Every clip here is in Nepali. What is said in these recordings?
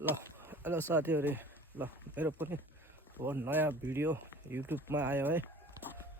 ल हेलो साथीहरू ल मेरो पनि अब नयाँ भिडियो युट्युबमा आयो है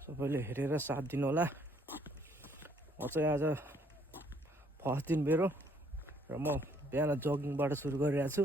सबैले हेरेर साथ दिनु होला म चाहिँ आज फर्स्ट दिन मेरो र म बिहान जगिङबाट सुरु गरिरहेको छु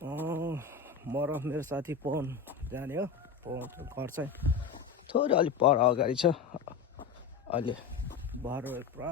म र मेरो साथी पवन जाने हो पवनको घर चाहिँ थोरै अलि पर अगाडि छ अहिले बाह्र पुरा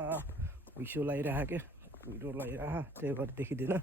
हुइसो लगाइरहेको के कुहिरो लगाइरह त्यही भएर देखिँदैन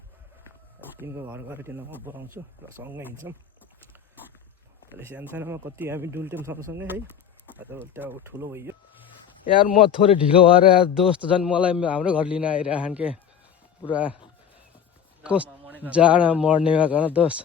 तिनको घर गएर तिनीलाई म बोलाउँछु र सँगै हिँड्छौँ त्यसले सानसानोमा कति हामी डुल्थ्यौँ सँगसँगै है अहिले त्यहाँ ठुलो भइयो यार म थोरै ढिलो भएर दोस्त झन् मलाई हाम्रो घर लिन आइरहेन् के पुरा कस जाडो मर्ने भएको न दोस्त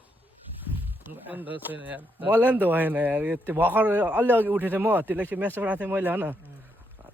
मलाई नि त भएन यार त्यो भर्खर अलि अघि उठेको थिएँ म त्यसले चाहिँ मेसेज पठाएको थिएँ मैले होइन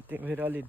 तिमी फेरि अलि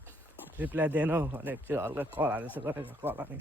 रिप्लाई दिएनौ अनि एकचोटि हल्का कल हाने जस्तो गरेर कल हाने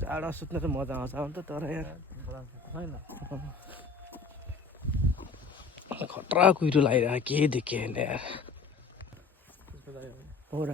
जाडो सुत्न चाहिँ मजा आउँछ अन्त तर यार खतरा कुहिरो लगाइरहेको केही देखेन यार हो र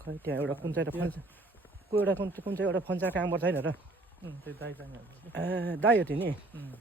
खै त्यहाँ एउटा कुन चाहिँ कुन चाहिँ एउटा फन्सा काम छैन र ए दाइ हो नि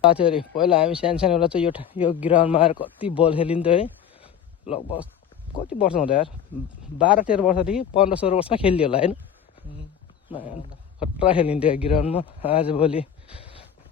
साथीहरू पहिला हामी सानो चाहिँ यो ग्राउन्डमा आएर कति बल खेलिन्थ्यो है लगभग कति वर्ष हुँदा यार 12-13 वर्षदेखि 15-16 वर्षमा खेलिदियो होला होइन खतरा खेलिन्थ्यो ग्राउन्डमा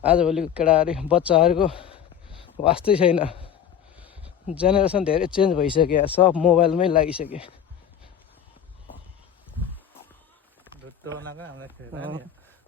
आजभोलिको केटाहरू बच्चाहरूको वास्तै छैन जेनेरेसन धेरै चेन्ज भइसक्यो सब मोबाइलमै लागिसक्यो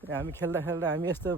हामी खेल्दा हामी यस्तो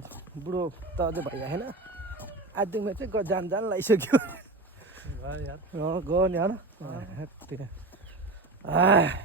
बुढो त अझै भइरहेको छैन आधुमा चाहिँ जान लागिसक्यो गयो नि होइन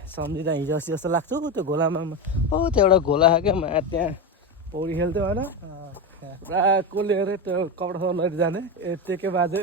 सम्झिँदा हिजो अस्ति जस्तो लाग्छ त्यो घोलामा हो त्यो एउटा घोला क्या त्यहाँ पौडी खेल्थ्यो होइन पुरा कसले अरे त्यो कपडा सपडा लिएर जाने टेके बाजे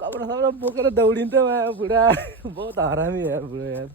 कपडा सपडा बोकेर दौडिन्थ्यो बुढा बहुत हरामी यार बुढो यार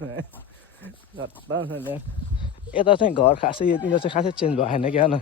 यता चाहिँ घर खासै यिनीहरू चाहिँ खासै चेन्ज भएन क्या न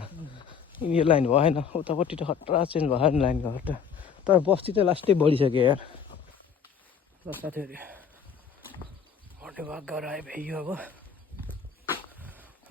यिनीहरू लाइन भएन उतापट्टि त खतरा चेन्ज भयो नि लाइन घर त तर बस्ती चाहिँ लास्टै बढिसक्यो यार ल साथीहरू मर्निङ वाक गरेर आइपुग्यो अब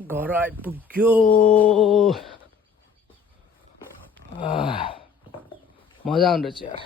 घर आइपुग्यो मजा आउँदो रहेछ यार